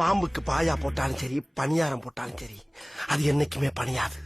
பாம்புக்கு பாயா போட்டாலும் சரி, பணியாரம் போட்டாலும் சரி, அது என்னைக்குமே பணியாது.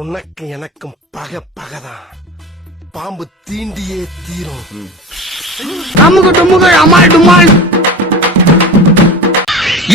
உனக்கு எனக்கும் பகதான். பாம்பு தீண்டியே தீரும்.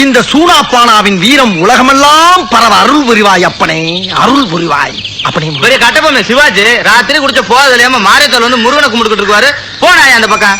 இந்த சூனாப்பானாவின் வீரம் உலகமெல்லாம் பரவ அருள் புரிவாய் அப்பனே, அருள் புரிவாய். அப்படி பெரிய கட்டபொம்மை சிவாஜி ராத்திரி குடிச்ச போதலையாம மாரியத்தல் வந்து முருகனை கும்பிட்டுக்கிட்டு இருக்காரு. போனாயா அந்த பக்கம்.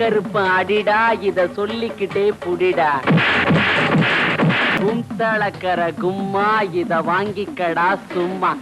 கருப்பு அடிடா, இத சொல்லிக்கிட்டே புடிடா. கும்தளக்கர கும்மா, இத வாங்கிக்கடா சும்மா.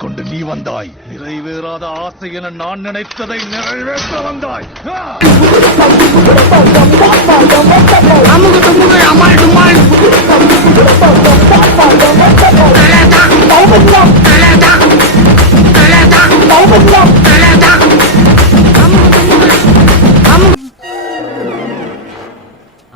கொண்டு நீ வந்தாய், நிறைவேறாத ஆசை என நான் நினைத்ததை நிறைவேற்ற வந்தாய்.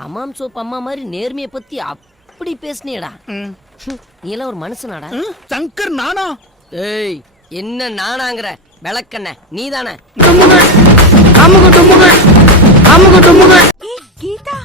அம்மாம் சோப் அம்மா மாதிரி நேர்மையை பத்தி அப்படி பேசுனியடா. நீ எல்லாம் ஒரு மனுஷனாடா. சங்கர் நானா? ஏய், என்ன நானாங்கற? விளக்கண்ண நீதானே? கீதா,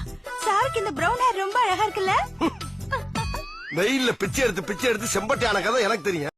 சாருக்கு இந்த பிரவுன் ஹேர் ரொம்ப அழகா இருக்குல்ல? வெயில்ல பிச்சை எடுத்து செம்பட்டியான கதை எனக்கு தெரியும்.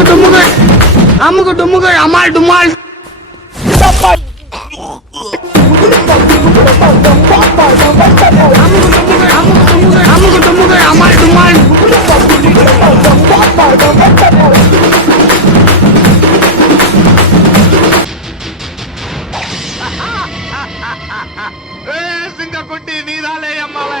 சிங்கக்குட்டி நீதாலே அம்மாவே,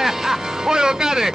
போய் உட்காரு.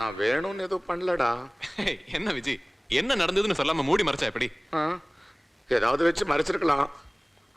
நான் வேணும்னு எதுவும் பண்ணலடா. என்ன விஜய், என்ன நடந்ததுன்னு சொல்லாம மூடி மறைச்சா எப்படி? ஏதாவது வச்சு மறைச்சிருக்கலாம்.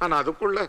ஆனா அதுக்குள்ள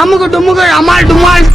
அமுக டுமுக அமால் டுமால்.